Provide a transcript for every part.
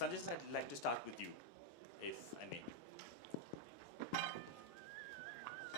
Sanjay, I'd like to start with you, if I may.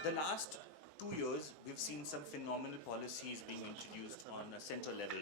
The last 2 years, we've seen some phenomenal policies being introduced on a central level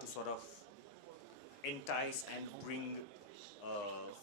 to sort of entice and bring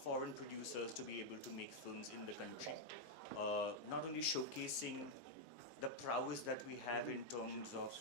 foreign producers to be able to make films in the country. Not only showcasing the prowess that we have in terms of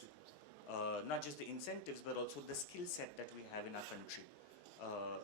not just the incentives, but also the skill set that we have in our country.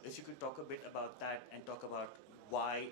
If you could talk a bit about that and talk about why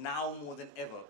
now more than ever,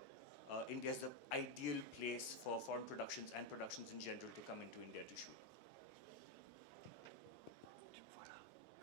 India is the ideal place for foreign productions and productions in general to come into India to shoot.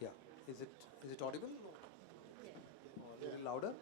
Yeah. Is it audible? Yes. Or a little louder?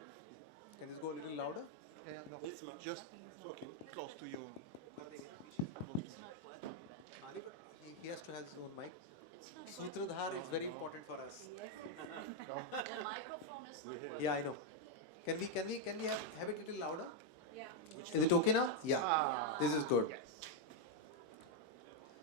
Can this go a little louder? Yeah, no, just talking close to you. It's not working. Ali, but he has to have his own mic. It's not Sutradhar is very important for us. Yes. The microphone is not working. Yeah, I know. Can we have it a little louder? Yeah. Is it okay now? Yeah. This is good. Yes.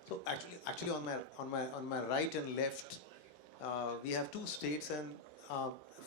So actually on my right and left, we have two states and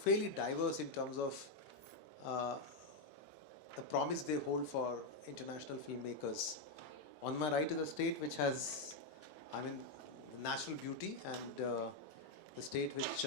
fairly diverse in terms of the promise they hold for international filmmakers. On my right is a state which has, natural beauty, and the state which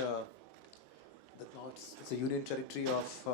it's a union territory of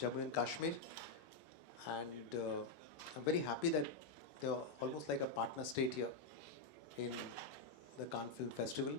Jammu and Kashmir, and I'm very happy that they're almost like a partner state here in the Cannes Film Festival,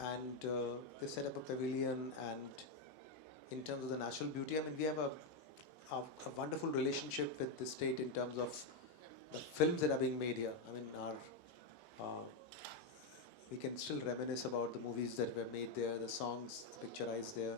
and they set up a pavilion. And in terms of the natural beauty, we have a wonderful relationship with the state in terms of the films that are being made here. We can still reminisce about the movies that were made there, the songs picturized there.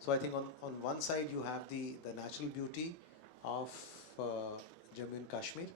So I think on one side you have the natural beauty of Jammu and Kashmir,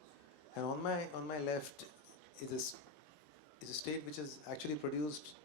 and on my left is a state which has actually produced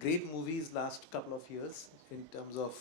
great movies last couple of years in terms of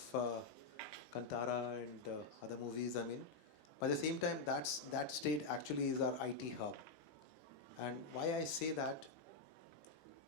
Kantara and other movies. But at the same time, that state actually is our IT hub. And why I say that,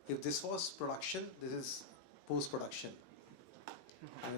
if this was production, this is post-production.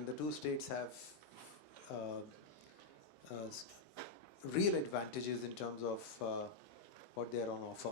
The two states have uh, real advantages in terms of what they are on offer.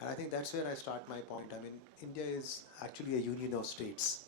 And I think that's where I start my point. India is actually a union of states.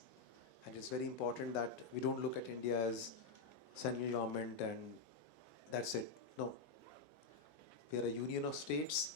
And it's very important that we don't look at India as central government and that's it. No. We are a union of states,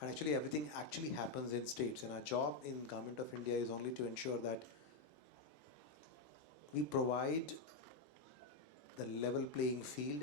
and actually everything actually happens in states. And our job in Government of India is only to ensure that we provide the level playing field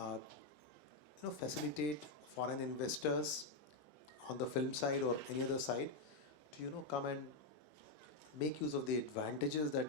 and facilitate foreign investors on the film side or any other side to come and make use of the advantages that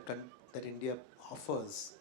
India offers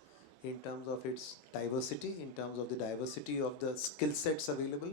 in terms of its diversity, in terms of the diversity of the skill sets available.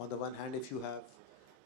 On the one hand, if you have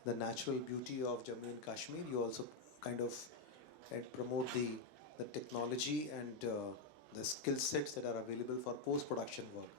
the natural beauty of Jammu and Kashmir, you also kind of promote the technology and the skill sets that are available for post-production work.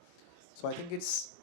So I think it's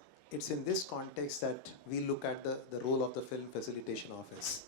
in this context that we look at the role of the Film Facilitation Office.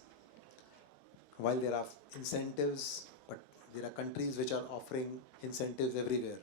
While there are incentives, but there are countries which are offering incentives everywhere.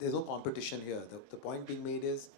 There's no competition here. The point being made is,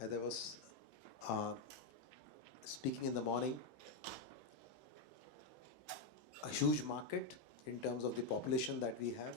as I was speaking in the morning, a huge market in terms of the population that we have.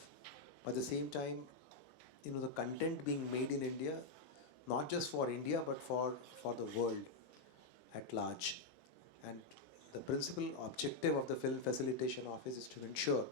But at the same time, the content being made in India, not just for India, but for the world at large. And the principal objective of the Film Facilitation Office is to ensure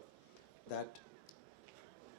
that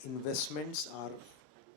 investments are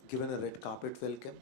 given a red carpet welcome.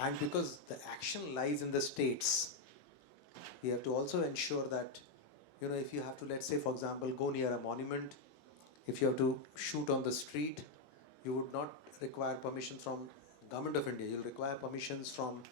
And because the action lies in the states, we have to also ensure that, if you have to, let's say, for example, go near a monument, if you have to shoot on the street, you would not require permission from Government of India. You'll require permissions from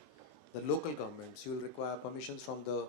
the local governments. You'll require permissions from the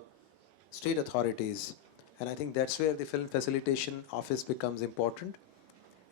state authorities. And I think that's where the Film Facilitation Office becomes important.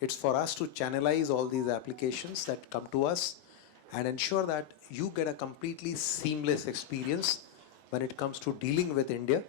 It's for us to channelize all these applications that come to us and ensure that you get a completely seamless experience when it comes to dealing with India.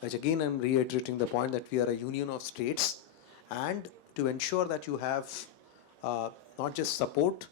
Which again, I'm reiterating the point that we are a union of states, and to ensure that you have not just support,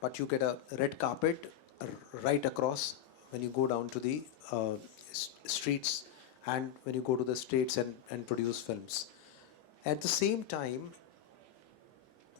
but you get a red carpet right across when you go down to the streets and when you go to the states and produce films. At the same time,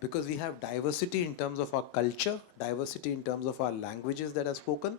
because we have diversity in terms of our culture, diversity in terms of our languages that are spoken,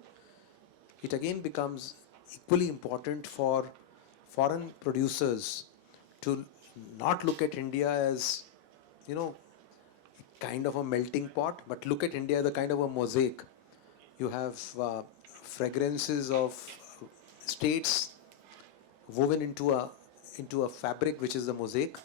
it again becomes equally important for foreign producers to not look at India as, you know, kind of a melting pot, but look at India as a kind of a mosaic. You have fragrances of states woven into a fabric which is the mosaic,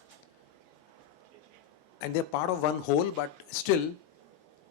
and they're part of one whole, but still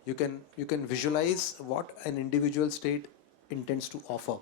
you can visualize what an individual state intends to offer.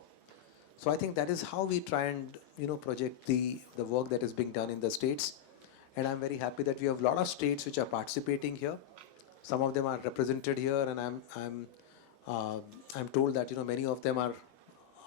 So I think that is how we try and project the work that is being done in the states, and I'm very happy that we have a lot of states which are participating here. Some of them are represented here, and I'm told that many of them are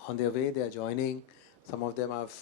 on their way. They are joining. Some of them have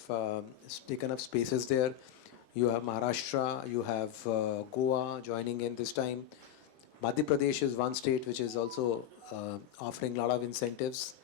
taken up spaces there. You have Maharashtra, you have Goa joining in this time. Madhya Pradesh is one state which is also offering a lot of incentives.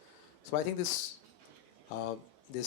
So I think this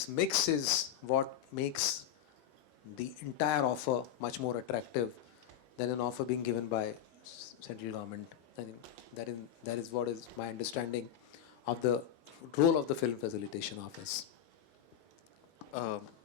mix is what makes the entire offer much more attractive than an offer being given by central government. I think that is what is my understanding of the role of the Film Facilitation Office.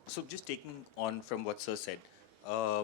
So just taking on from what Sir said, uh,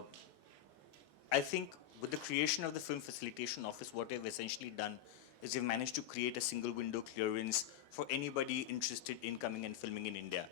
I think with the creation of the Film Facilitation Office, what they've essentially done is they've managed to create a single window clearance for anybody interested in coming and filming in India.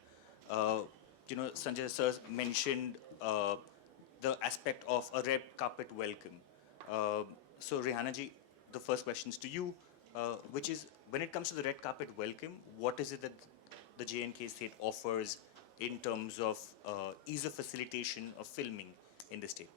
Uh, Sanjay Sir mentioned the aspect of a red carpet welcome. Uh, so Rihanna ji, the first question is to you, which is when it comes to the red carpet welcome, what is it that the J&K state offers in terms of ease of facilitation of filming in the state?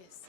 Yes.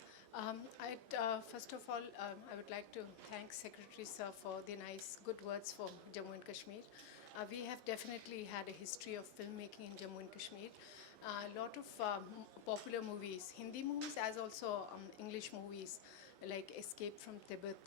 First of all, I would like to thank Secretary Sir for the nice, good words for Jammu and Kashmir. We have definitely had a history of filmmaking in Jammu and Kashmir. A lot of popular movies, Hindi movies as also English movies like Escape from Tibet,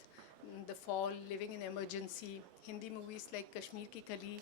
The Fall, Living in Emergency, Hindi movies like Kashmir Ki Kali,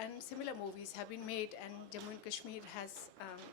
and similar movies have been made, and Jammu and Kashmir has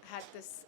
had this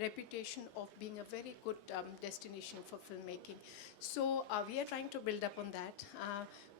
reputation of being a very good destination for filmmaking. So we are trying to build up on that.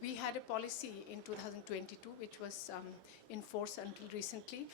We had a policy in 2022 which was in force until recently,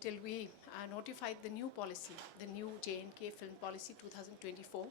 till we notified the new policy, the new J&K Film Policy 2024.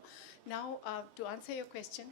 Now, to answer your question,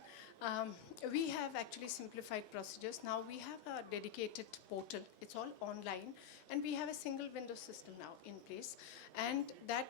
we have actually simplified procedures. Now we have a dedicated portal. It's all online, and we have a single window system now in place. And that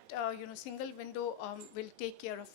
single window will take care of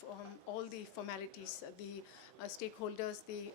all the formalities. The stakeholders, the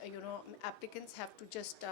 applicants have to just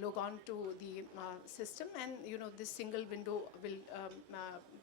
log on to the system, and this single window will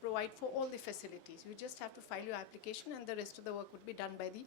provide for all the facilities. You just have to file your application, and the rest of the work would be done by the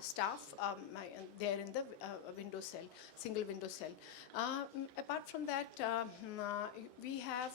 staff there in the window cell, single window cell. Apart from that, we have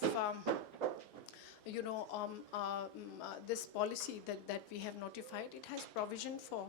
this policy that we have notified. It has provision for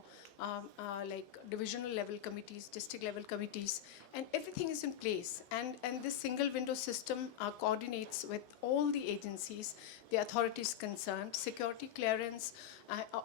like divisional level committees, district level committees, and everything is in place. And this single window system coordinates with all the agencies, the authorities concerned, security clearance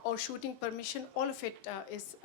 or shooting permission, all of it is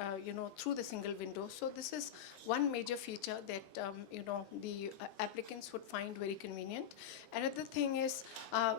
through the single window. So this is one major feature that the applicants would find very convenient. Another thing is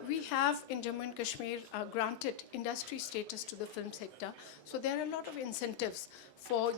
we have in Jammu and Kashmir granted industry status to the film sector. So there are a lot of incentives for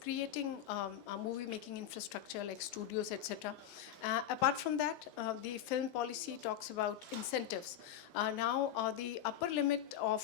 creating a movie making infrastructure like studios, etc. Apart from that, the film policy talks about incentives. Now the upper limit of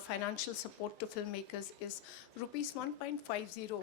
financial support to filmmakers is rupees 1.50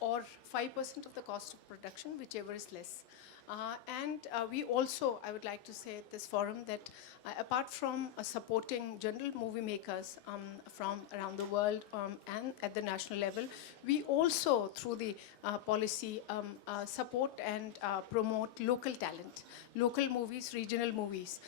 or 5% of the cost of production, whichever is less. And we also, I would like to say at this forum that apart from supporting general movie makers from around the world and at the national level, we also, through the policy, support and promote local talent, local movies, regional movies.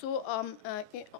So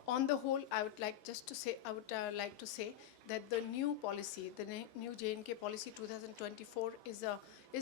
on the whole, I would like just to say, I would like to say that the new policy, the new J&K policy 2024 is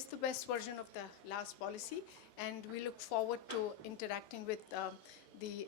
the best version of the last policy, and we look forward to interacting with the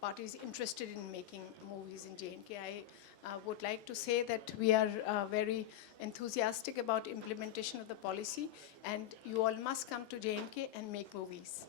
parties interested in making movies in J&K. I would like to say that we are very enthusiastic about implementation of the policy, and you all must come to J&K and make movies.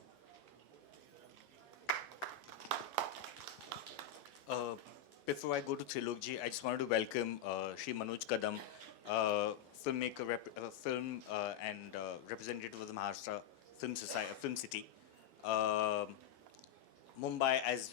Uh, Before I go to Trilokji, I just wanted to welcome Shri Manoj Kadam, filmmaker, film and representative of the Maharashtra Film Society, Film City. Um Mumbai, as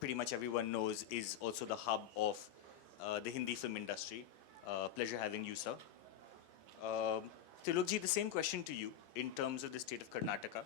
pretty much everyone knows, is also the hub of the Hindi film industry. Pleasure having you, sir. Trilokji, the same question to you in terms of the state of Karnataka.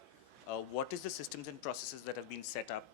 What is the systems and processes that have been set up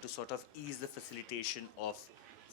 to sort of ease the facilitation of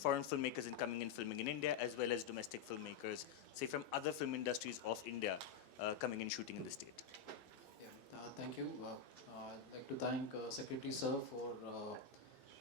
foreign filmmakers in coming and filming in India, as well as domestic filmmakers, say from other film industries of India, coming and shooting in the state? Yeah, thank you. I'd like to thank Secretary Sir for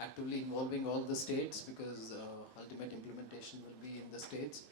actively involving all the states, because ultimate implementation will be in the states.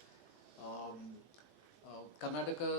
Um, Karnataka,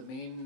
the main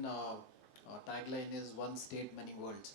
tagline is one state, many worlds.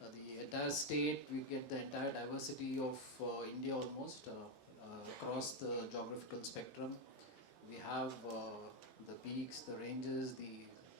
The entire state, we get the entire diversity of India almost across the geographical spectrum. We have the peaks, the ranges, the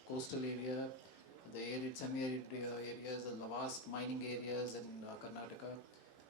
coastal area, the arid, semi-arid areas, the vast mining areas in Karnataka,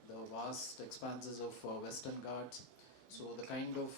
the vast expanses of Western Ghats. So the kind of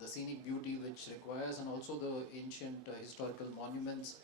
the scenic beauty which requires, and also the ancient historical monuments.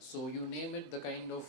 So you name it, the kind of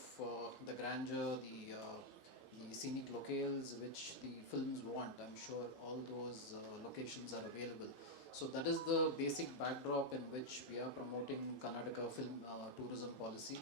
the grandeur, the scenic locales which the films want. I'm sure all those locations are available. So that is the basic backdrop in which we are promoting Karnataka film tourism policy.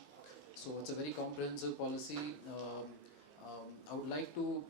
So it's a very comprehensive policy. I would like to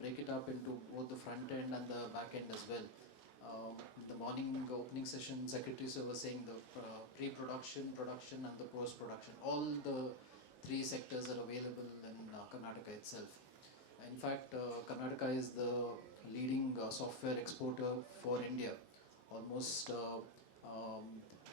break it up into both the front end and the back end as well. The morning opening session, Secretary Sir was saying the pre-production, production and the post-production. All the three sectors are available in Karnataka itself. In fact, Karnataka is the leading software exporter for India. Almost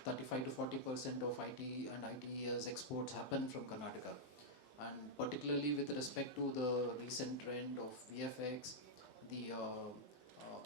35 to 40% of IT and ITES exports happen from Karnataka. And particularly with respect to the recent trend of VFX, the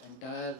entire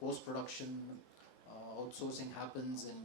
post-production outsourcing happens in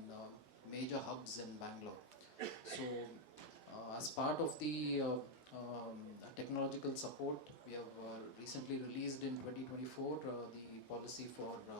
major hubs in Bangalore. So, as part of the technological support, we have recently released in 2024 the policy for the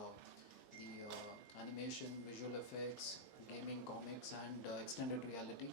animation, visual effects, gaming, comics, and extended reality.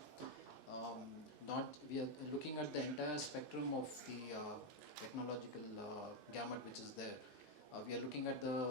We are looking at the entire spectrum of the technological gamut which is there. We are looking at the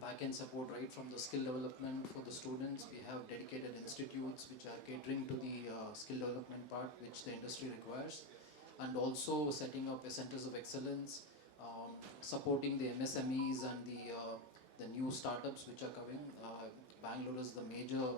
back-end support right from the skill development for the students. We have dedicated institutes which are catering to the skill development part which the industry requires, and also setting up centers of excellence, supporting the MSMEs and the new startups which are coming. Bangalore is the major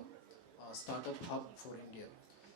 startup hub for India.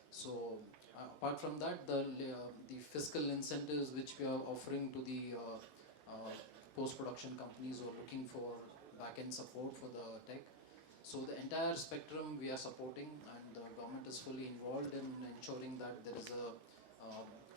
So apart from that, the fiscal incentives which we are offering to the post-production companies who are looking for back-end support for the tech. So the entire spectrum we are supporting, and the government is fully involved in ensuring that there is a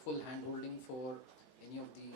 full hand-holding for any of the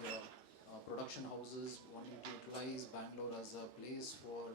production houses wanting to utilize Bangalore as a place for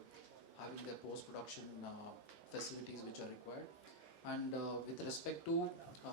having their post-production facilities which are required. And with respect to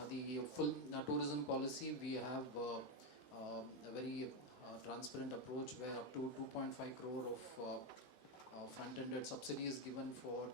the full tourism policy, we have a very transparent approach where up to 2.5 crore of front-ended subsidies given for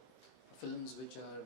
films which are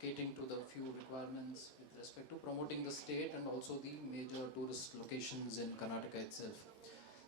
catering to the few requirements with respect to promoting the state and also the major tourist locations in Karnataka itself.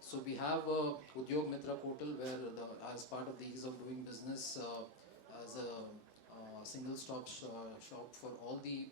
So we have a Udyog Mitra portal where as part of the ease of doing business as a single stop shop for all the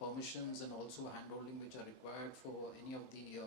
permissions and also handholding which are required for any of the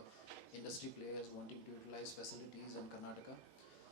industry players wanting to utilize facilities in Karnataka.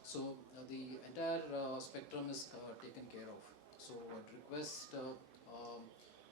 So the entire spectrum is taken care of. So I'd request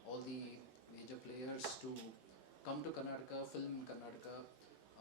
all the major players to come to Karnataka, film in Karnataka.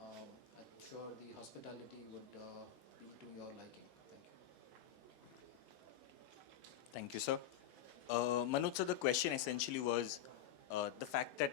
I'm sure the hospitality would be to your liking. Thank Thank you. you, sir. Manoj, sir, the question essentially was the fact that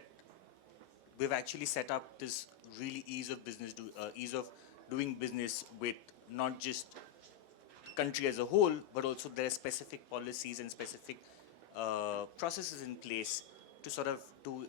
we've actually set up this really ease of doing business with not just country as a whole, but also there are specific policies and specific processes in place to sort of to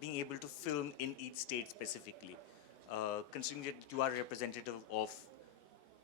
being able to film in each state specifically. Considering that you are representative of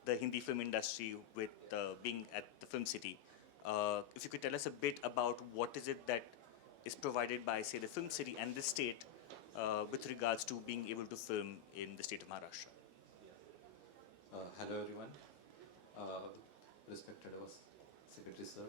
the Hindi film industry with being at the Film City, if you could tell us a bit about what is it that is provided by, say, the Film City and the state with regards to being able to film in the state of Maharashtra. Hello everyone, uh, respected our Secretary Sir.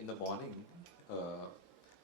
In the morning,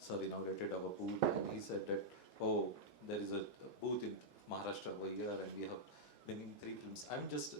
Sir inaugurated our booth and he said that, oh, there is a booth in Maharashtra over here and we have bringing 3 films. I'm just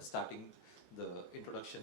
starting the introduction.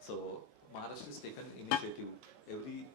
So Maharashtra has taken initiative every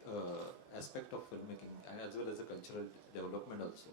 aspect of filmmaking and as well as the cultural development also.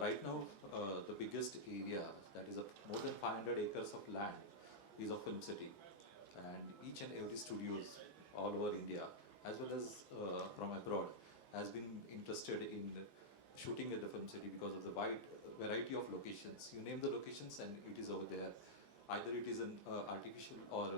Right now, the biggest area, that is more than 500 acres of land, is a film city. And each and every studios all over India, as well as from abroad, has been interested in shooting at the film city because of the wide variety of locations. You name the locations and it is over there. Either it is an artificial or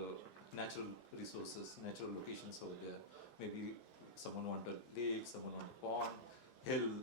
natural resources, natural locations over there. Maybe someone want a lake, someone want a pond, hill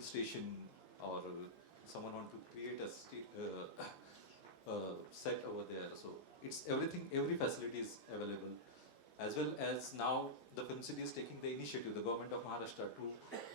station, or someone want to create a set over there. So it's everything, every facility is available. As well as now the film city is taking the initiative, the government of Maharashtra, to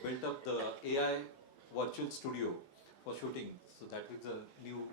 build up the AI virtual studio for shooting. So that is a new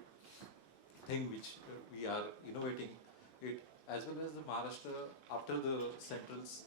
thing which we are innovating it, as well as the Maharashtra, after the central's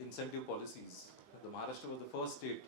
incentive policies. The Maharashtra was the first state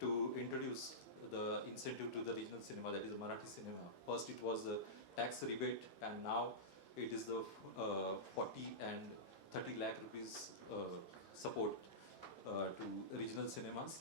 to introduce the incentive to the regional cinema, that is the Marathi cinema. First it was the tax rebate and now it is the 40 and 30 lakh rupees support to regional cinemas,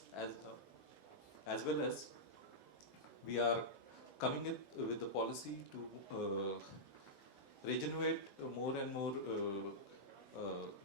as well as we are coming with the policy to regenerate more and more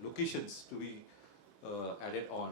locations to be added on,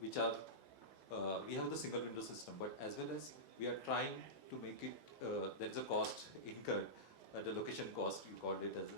which are we have the single window system, but as well as we are trying to make it, there is a cost incurred, the location cost you called it as,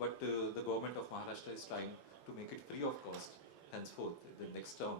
but the government of Maharashtra is trying to make it free of cost henceforth the next term,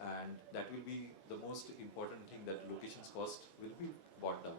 and that will be the most important thing, that locations cost will be brought down,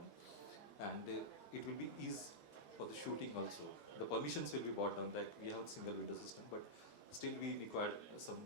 and it will be ease for the shooting also. The permissions will be brought down, like we have a single window system, but still we require some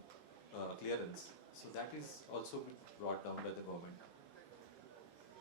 clearance. So that is also brought down by the government.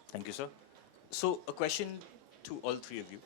Thank you, sir. So, a question to all three of you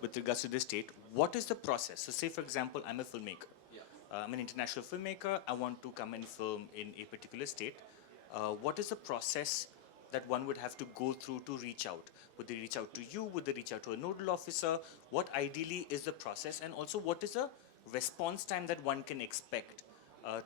with regards to this state. What is the process? So, say for example, I'm a filmmaker. Yeah. I'm an international filmmaker. I want to come and film in a particular state. What is the process that one would have to go through to reach out? Would they reach out to you? Would they reach out to a nodal officer? What ideally is the process? And also, what is the response time that one can expect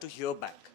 to hear back?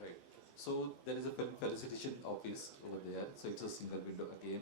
Right. So there is a film felicitation office over there. So it's a single window again,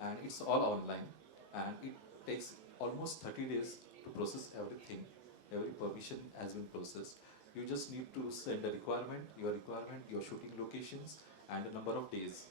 and it's all online, and it takes almost 30 days to process everything. Every permission has been processed. You just need to send a requirement, your shooting locations, and a number of days,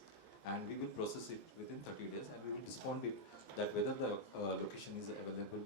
and we will process it within 30 days, and we will respond it that whether the location is available,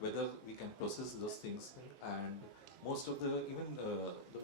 whether we can process those things, and most of the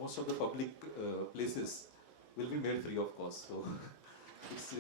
most of the public places will be made free of cost. So it's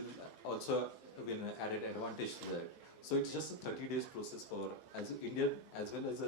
also been an added advantage to that. So it's just a 30 days process for as Indian as well as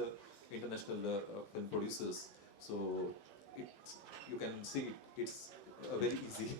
international film producers. So it's, you can see it's very easy.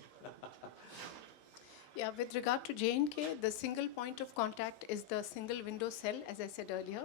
Yeah, with regard to J&K, the single point of contact is the single window cell, as I said earlier.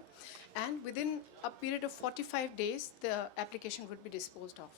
And within a period of 45 days, the application would be disposed of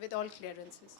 with all clearances.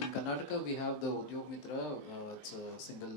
In Karnataka, we have the Udyog Mitra. It's a single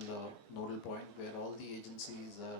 nodal point where all the agencies are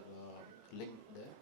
linked there.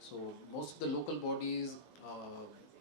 So most of the local bodies,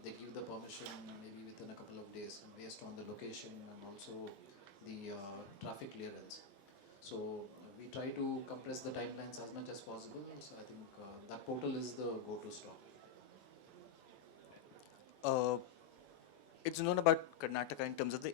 they give the permission maybe within a couple of days based on the location and also the traffic clearance. So we try to compress the timelines as much as possible. So I think that portal is the go-to stop. Uh, it's known about Karnataka in terms of the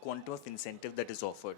quantum of incentive that is offered.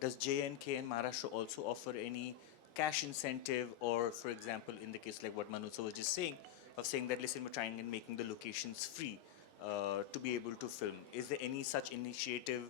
Does J&K and Maharashtra also offer any cash incentive, or, for example, in the case like what Manoj was just saying, of saying that listen, we're trying and making the locations free to be able to film? Is there any such initiative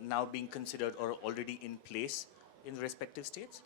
now being considered or already in place in the respective states?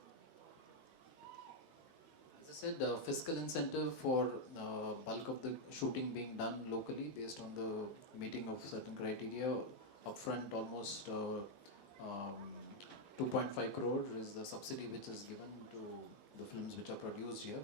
As I said, fiscal incentive for bulk of the shooting being done locally based on the meeting of certain criteria. Upfront, almost um, 2.5 crore is the subsidy which is given to the films which are produced here.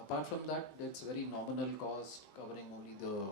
Apart from that, it's very nominal cost, covering only the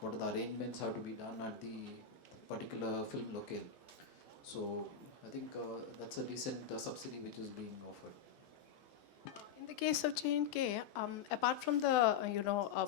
what are the arrangements have to be done at the particular film locale. So I think that's a decent subsidy which is being offered. In the case of J&K, apart from the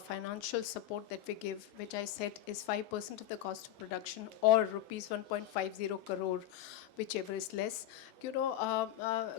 financial support that we give, which I said is 5% of the cost of production or rupees 1.50 crore, whichever is less,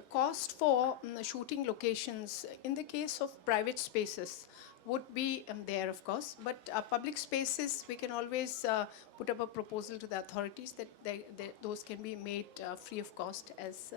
cost for shooting locations in the case of private spaces would be there, of course, but public spaces, we can always put up a proposal to the authorities that those can be made free of cost, as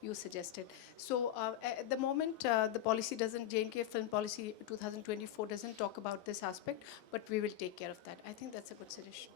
you suggested. So at the moment, the policy doesn't, J&K Film Policy 2024 doesn't talk about this aspect, but we will take care of that. I think that's a good suggestion.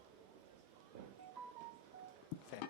Fair.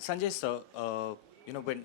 Sanjay sir, when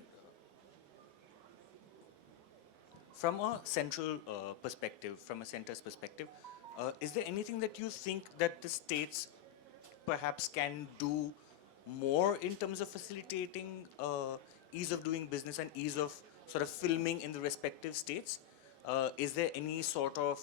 from a central perspective, from a center's perspective, is there anything that you think that the states perhaps can do more in terms of facilitating ease of doing business and ease of sort of filming in the respective states? Is there any sort of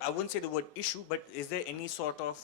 I wouldn't say the word issue, but is there any sort of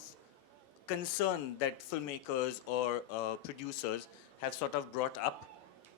concern that filmmakers or producers have sort of brought up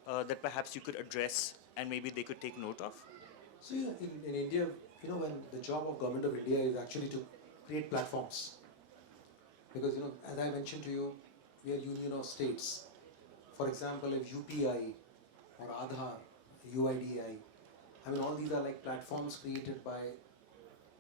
that perhaps you could address and maybe they could take note of? So in India, when the job of government of India is actually to create platforms, because as I mentioned to you, we are union of states. For example, if UPI or Aadhaar, UIDI, I mean all these are like platforms created by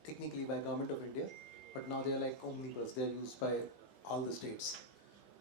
technically by government of India, but now they are like omnibus. They are used by all the states.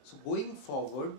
So going forward,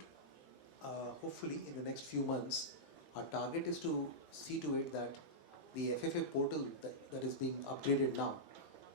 hopefully in the next few months, our target is to see to it that the FFA portal that is being upgraded now,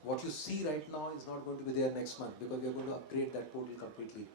what you see right now is not going to be there next month, because we are going to upgrade that portal completely.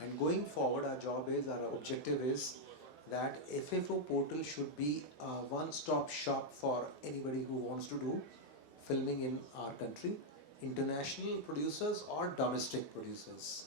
And going forward, our objective is that FFO portal should be a one-stop shop for anybody who wants to do filming in our country, international producers or domestic producers.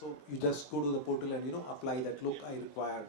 So you just go to the portal and apply that. Look, I require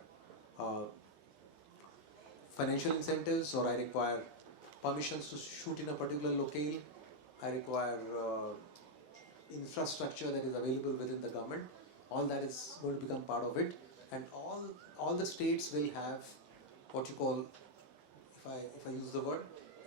financial incentives, or I require permissions to shoot in a particular locale. I require infrastructure that is available within the government. All that is going to become part of it, and all the states will have what you call, if I use the word,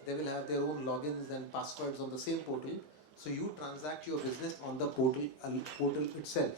they will have their own logins and passwords on the same portal. So you transact your business on the portal itself.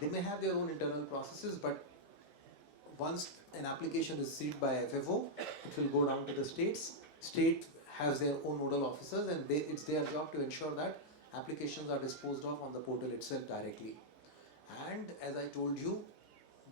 They may have their own internal processes, but once an application is received by FFO, it will go down to the states. State has their own nodal officers, and it's their job to ensure that applications are disposed of on the portal itself directly. And as I told you,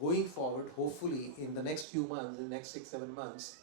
going forward, hopefully in the next few months, in the next 6-7 months,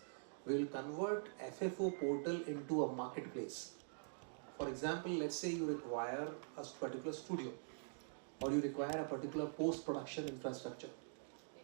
we will convert FFO portal into a marketplace. For example, let's say you require a particular studio, or you require a particular post-production infrastructure,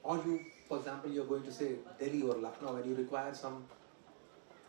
or you, for example, you're going to say Delhi or Lucknow and you require some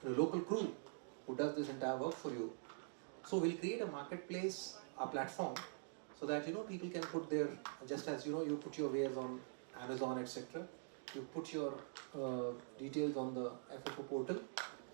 local crew who does this entire work for you. So we'll create a marketplace, a platform, so that people can put their, just as you put your wares on Amazon, etc. You put your details on the FFO portal.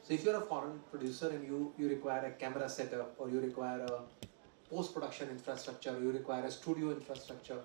So if you're a foreign producer and you require a camera setup, or you require a post-production infrastructure, or you require a studio infrastructure,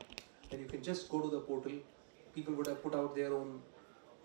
then you can just go to the portal. People would have put out their own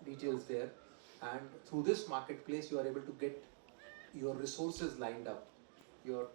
details there, and through this marketplace you are able to get your resources lined up, your,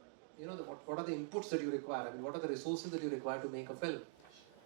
what are the inputs that you require? I mean, what are the resources that you require to make a film?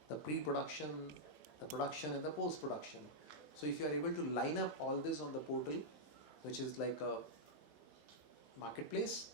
The pre-production, the production, and the post-production. So if you are able to line up all this on the portal, which is like a marketplace,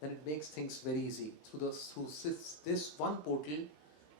then it makes things very easy. Through this one portal,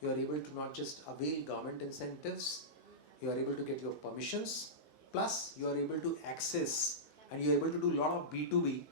you are able to not just avail government incentives, you are able to get your permissions, plus you are able to access, and you are able to do a lot of B2B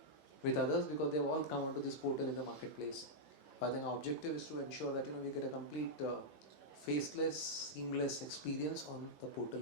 with others because they have all come onto this portal in the marketplace. I think our objective is to ensure that we get a complete faceless, seamless experience on the portal,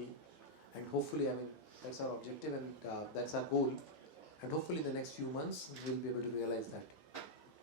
and hopefully, I mean, that's our objective and that's our goal. And hopefully, in the next few months, we'll be able to realize that.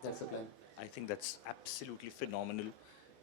That's the plan. I think that's absolutely phenomenal,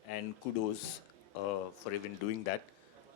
and kudos for even doing that.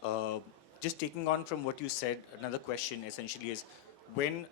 Uh, just taking on from what you said, another question essentially is when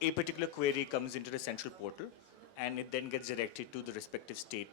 a particular query comes into the central portal and it then gets directed to the respective state,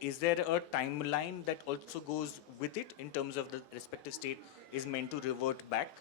is there a timeline that also goes with it in terms of the respective state is meant to revert back?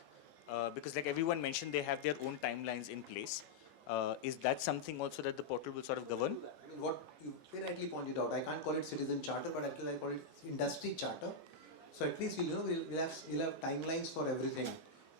Because like everyone mentioned, they have their own timelines in place. Is that something also that the portal will sort of govern? I mean, what you very rightly pointed out, I can't call it citizen charter, but at least I call it industry charter. So at least we'll have timelines for everything.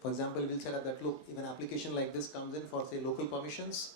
For example, we'll set up that, look, if an application like this comes in for say local permissions,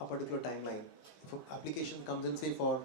a particular timeline. If an application comes in say for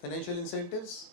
financial incentives,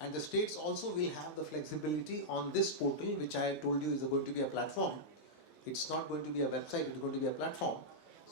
and the states also will have the flexibility on this portal, which I told you is going to be a platform. It's not going to be a website, it's going to be a platform.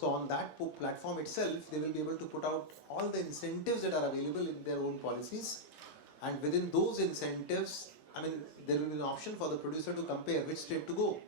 So on that platform itself, they will be able to put out all the incentives that are available in their own policies. And within those incentives, I mean, there will be an option for the producer to compare which state to go.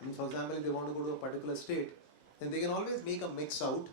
I mean, for example, if they want to go to a particular state, then they can always make a mix out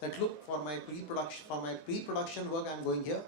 that, look, for my pre-production work, I'm going here.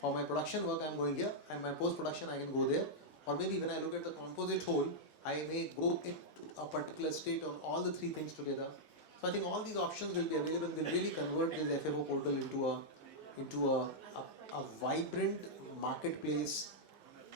For my production work, I'm going here, and my post-production, I can go there. Or maybe when I look at the composite whole, I may go into a particular state on all the three things together. So I think all these options will be available. Will really convert this FFO portal into a vibrant marketplace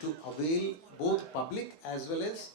to avail both public as well as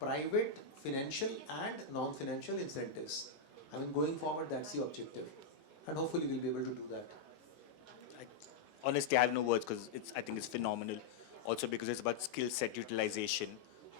private financial and non-financial incentives. I mean, going forward, that's the objective, and hopefully we'll be able to do that. I, honestly, I have no words because I think it's phenomenal. Also because it's about skill set utilization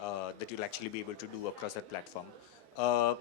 that you'll actually be able to do across that platform.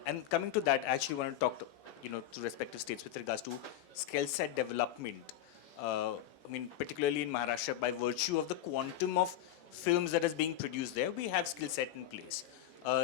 And coming to that, I actually want to talk to respective states with regards to skill set development. I mean, particularly in Maharashtra, by virtue of the quantum of films that is being produced there, we have skill set in place.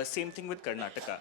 Same thing with Karnataka.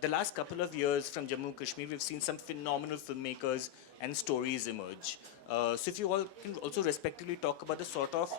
The last couple of years from Jammu and Kashmir, we've seen some phenomenal filmmakers and stories emerge. So if you all can also respectively talk about the sort of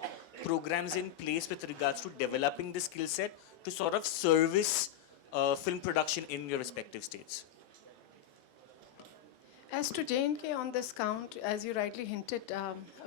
programs in place with regards to developing the skill set to sort of service film production in your respective states. As to J&K on this count, as you rightly hinted,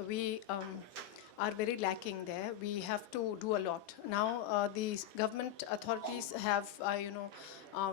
we are very lacking there. We have to do a lot. Now, the government authorities have,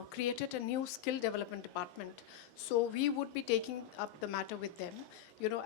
created a new skill development department. So we would be taking up the matter with them.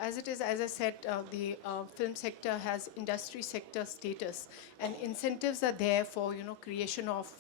As it is, as I said, the film sector has industry sector status, and incentives are there for, creation of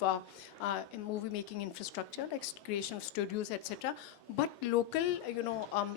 movie making infrastructure, like creation of studios, etc. But local,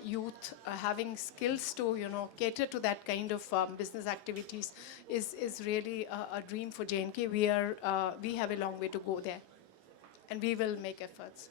youth having skills to, cater to that kind of business activities is really a dream for J&K. We have a long way to go there, and we will make efforts.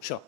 Sure.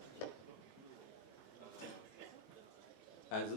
As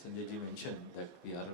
Sanjay ji mentioned that we are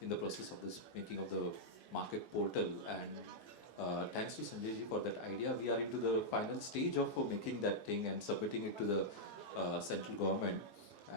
in the process of this making of the market portal, and thanks to Sanjay ji for that idea, we are into the final stage of making that thing and submitting it to the central government.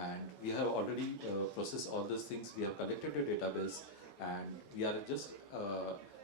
And we have already processed all those things. We have collected a database, and we are just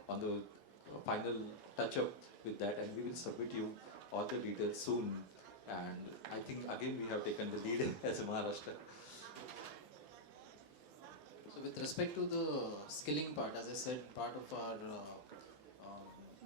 on the final touch-up with that, and we will submit you all the details soon. And I think again we have taken the lead as a Maharashtra. So with respect to the skilling part, as I said, part of our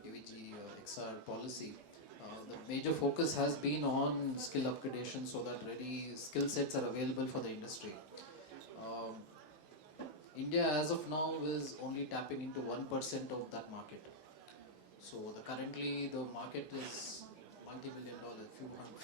AVG XR policy, the major focus has been on skill upgradation so that ready skill sets are available for the industry. India as of now is only tapping into 1% of that market. So currently the market is multi-billion dollars,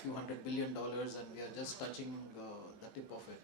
few hundred billion dollars, and we are just touching the tip of it.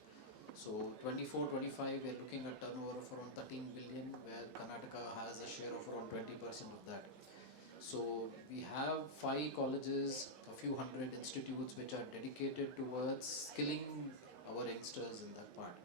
So 24-25, we're looking at turnover of around 13 billion, where Karnataka has a share of around 20% of that. So we have 5 colleges, a few hundred institutes which are dedicated towards skilling our youngsters in that part.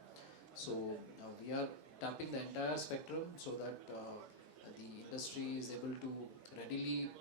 So we are tapping the entire spectrum so that the industry is able to readily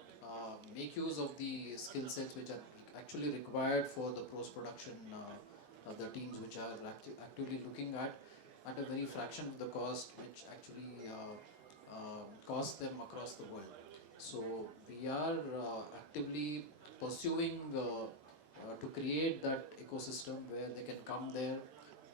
make use of the skill sets which are actually required for the post-production, the teams which are actively looking at a very fraction of the cost which actually costs them across the world. So we are actively pursuing to create that ecosystem where they can come there.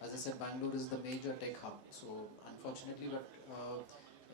As I said, Bangalore is the major tech hub. So unfortunately, but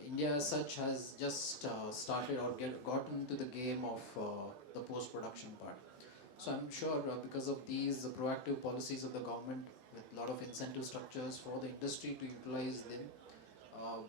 India as such has just started or gotten into the game of the post-production part. So I'm sure because of these proactive policies of the government with a lot of incentive structures for the industry to utilize them,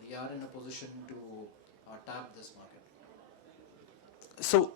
we are in a position to tap this market. So,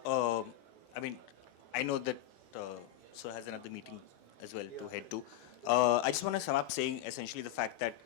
I mean, I know that Sir has another meeting as well to head to. I just want to sum up saying essentially the fact that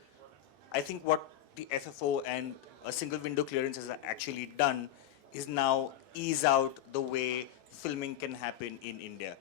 I think what the FFO and a single window clearance has actually done is now ease out the way filming can happen in India.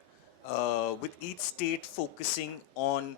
With each state focusing on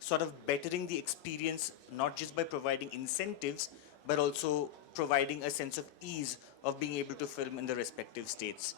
sort of bettering the experience, not just by providing incentives, but also providing a sense of ease of being able to film in the respective states.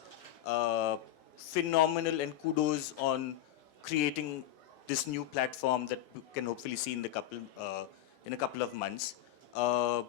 Phenomenal, and kudos on creating this new platform that we can hopefully see in a couple of months. Uh,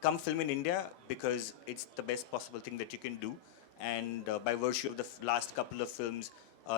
Come film in India because it's the best possible thing that you can do. And by virtue of the last couple of films,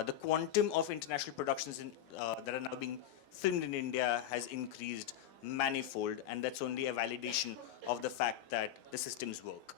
the quantum of international productions that are now being filmed in India has increased manifold, and that's only a validation of the fact that the systems work.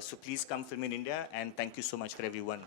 So please come film in India, and thank you so much for everyone